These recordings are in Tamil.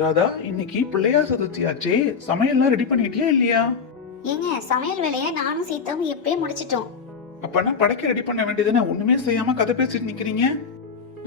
ராதா, இன்னைக்கு பிள்ளையார் சதுர்த்தி ஆச்சே, சமையல்லாம் ரெடி பண்ணிட்டியா இல்லையா? ஏங்க, சமையல் வேலையை நானும் சீதாவும் எப்பயே முடிச்சிட்டோம். அப்பனா படைக்க ரெடி பண்ண வேண்டியதுன்னு ஒண்ணுமே செய்யாம கதை பேசிட்டு நிக்கிறீங்க.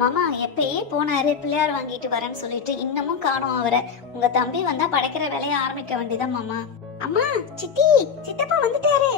மாமா எப்பயே போனாரு பிள்ளையார் வாங்கிட்டு வரேன்னு சொல்லிட்டு இன்னமும் காணோம் அவரை. உங்க தம்பி வந்தா படைக்கிற வேலையை ஆரம்பிக்க வேண்டியதான் மாமா. அம்மா, சித்தி, சித்தப்பா வந்துட்டாரு.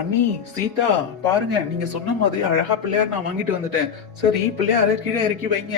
அண்ணி, சீதா, பாருங்க, நீங்க சொன்ன மாதிரி அழகா பிள்ளையார் நான் வாங்கிட்டு வந்துட்டேன். சரி, பிள்ளையார கீழே இறக்கி வைங்க.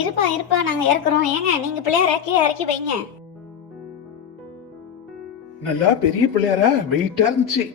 இருப்பா, நாங்க இறக்குறோம். ஏங்க, நீங்க பிள்ளையார கீழே இறக்கி வைங்க. நல்லா பெரிய பிள்ளையாரா, வெயிட்டா இருந்துச்சு.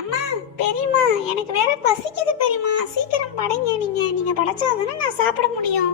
அம்மா, பெரியம்மா, எனக்கு வேற பசிக்குது பெரியம்மா, சீக்கிரம் படைங்க. நீங்க படைச்சாதானே நான் சாப்பிட முடியும்.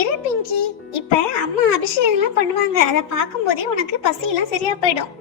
இரு பிங்கி, இப்ப அம்மா அபிஷேகம் எல்லாம் பண்ணுவாங்க, அதை பார்க்கும் போதே உனக்கு பசி எல்லாம் சரியா போயிடும்.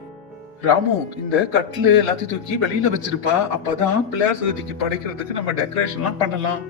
ராமு, இந்த கட்லு எல்லாத்தையும் தூக்கி வெளியில வச்சிருப்பா, அப்பதான் பிள்ளையார் சதுர்த்திக்கு படைக்கிறதுக்கு நம்ம டெக்கரேஷன் எல்லாம் பண்ணலாம்.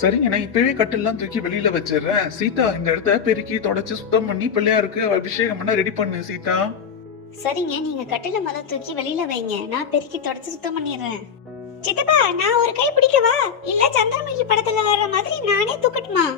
சரிங்க, நான் இப்பவே கட்டெல்லாம் தூக்கி வெளியில வச்சிடுறேன். சீதா, இந்த இடத்த பெருக்கி தொடச்சு சுத்தம் பண்ணி பிள்ளையாருக்கு அபிஷேகம் பண்ண ரெடி பண்ணு சீதா. சரிங்க, நீங்க கட்டில மத தூக்கி வெளியில வைங்க, நான் பெருக்கி தொடச்சு சுத்தம் பண்ணிடுறேன். சித்தப்பா, நான் ஒரு கை பிடிக்கவா, இல்ல சந்திரமுகி படத்துல வர்ற மாதிரி நானே தூக்கட்டுமா?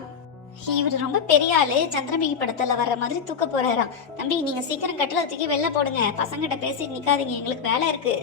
இவரு ரொம்ப பெரிய ஆளு, சந்திரமுகி படத்துல வர்ற மாதிரி தூக்க போறாராம். தம்பி, நீங்க சீக்கிரம் கட்டில தூக்கி வெளில போடுங்க, பசங்கிட்ட பேசிட்டு நிக்காதீங்க, எங்களுக்கு வேலை இருக்கு.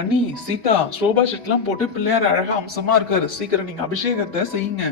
அண்ணி, சீதா, சோபா ஷெட் எல்லாம் போட்டு பிள்ளையார் அழகா அம்சமா இருக்காரு. சீக்கிரம் நீங்க அபிஷேகத்தை செய்யுங்க.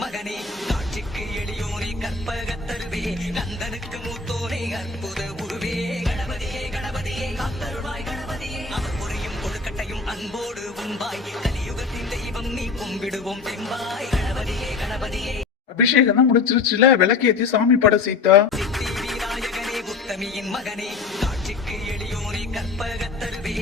மகனே, காட்சிக்கு எளியோனே, கற்பகத்தருவே, கந்தனுக்கு மூத்தோனே, அற்புத குருவே, கணபதியே கணபதியே, காத்தருளாய் கணபதியே, அவர் புரியும் கொழுக்கட்டையும் அன்போடு உண்பாய், கலியுகத்தின் தெய்வம் நீ கும்பிடுவோம் தெம்பாய், கணபதியே கணபதியே. அபிஷேகம் தான் முடிச்சிருச்சுல, விளக்கேத்தி சாமி பட சீதா. சித்தி விநாயகனே, உத்தமியின் மகனே, காட்சிக்கு எளியோனே, கற்பகத்தருவே,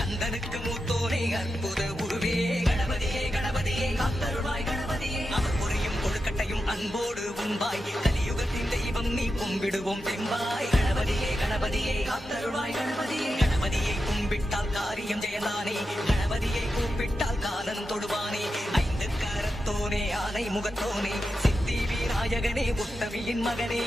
கந்தனுக்கு மூத்தோனே, அற்புத குருவே, கணபதியே கணபதியே, காத்தருளாய் கணபதியே, அவர் புரியும் கொழுக்கட்டையும் அன்போடு உண்பாய், கலியுகத்தின் தெய்வம் நீ கும்பிடுவோம் தெம்பாய், கணபதியே கணபதியே, காத்தருளாய் கணபதியே. கணபதியை கும்பிட்டால் காரியம் ஜெயலானே, கணபதியை கூப்பிட்டால் காலனும் தொடுவானே, ஐந்து கரத்தோனே, ஆனை முகத்தோனே, சித்தி விநாயகனே, உத்தமியின் மகனே,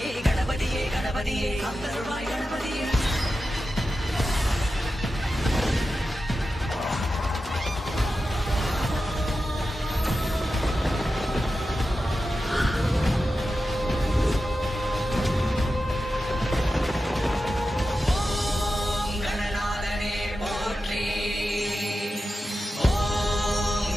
கணபதியே கணபதியே, காத்தருளாய் கணபதியே.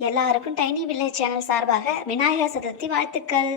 எல்லாருக்கும் டைனி வில்லேஜ் சேனல் சார்பாக விநாயகர் சதுர்த்தி வாழ்த்துக்கள்.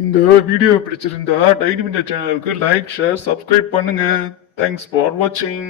இந்த வீடியோ பிடிச்சிருந்தா டைனி வில்லேஜ் சேனலுக்கு லைக், ஷேர், சப்ஸ்கிரைப் பண்ணுங்க. தேங்க்ஸ் ஃபார் வாட்சிங்.